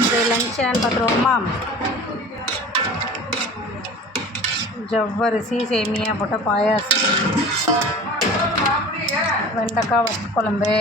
இது லஞ்ச் என்னன்னு பார்த்துருவோமா? ஜவ்வரிசி சேமியா போட்ட பாயாசம், வெண்டைக்காய் வத்த குழம்பு,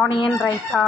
ஆனியன் ரைத்தா,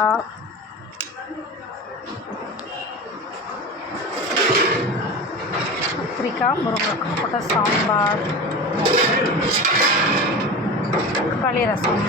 கத்திரிக்காய் முருங்கைக்காய் போட்ட சாம்பார், தக்காளி ரசம்,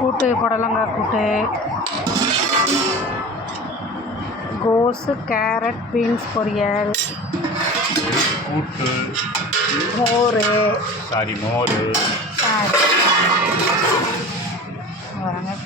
கூட்டு புடலங்காய் கூட்டு, கோஸு கேரட் பீன்ஸ் பொரியல், மோர்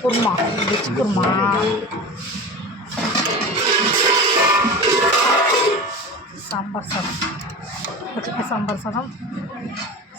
குருமா, வெஜ் குருமா, சாம்பார் சாதம், சாம்பார் சாதம்,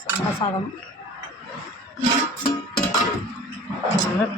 சாம்பார் சாதம்,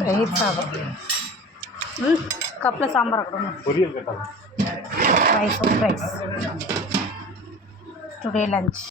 தயிர் சாதம், கப்பில் சாம்பார் கொடுங்க, ரைஸ் ரைஸ். Today lunch.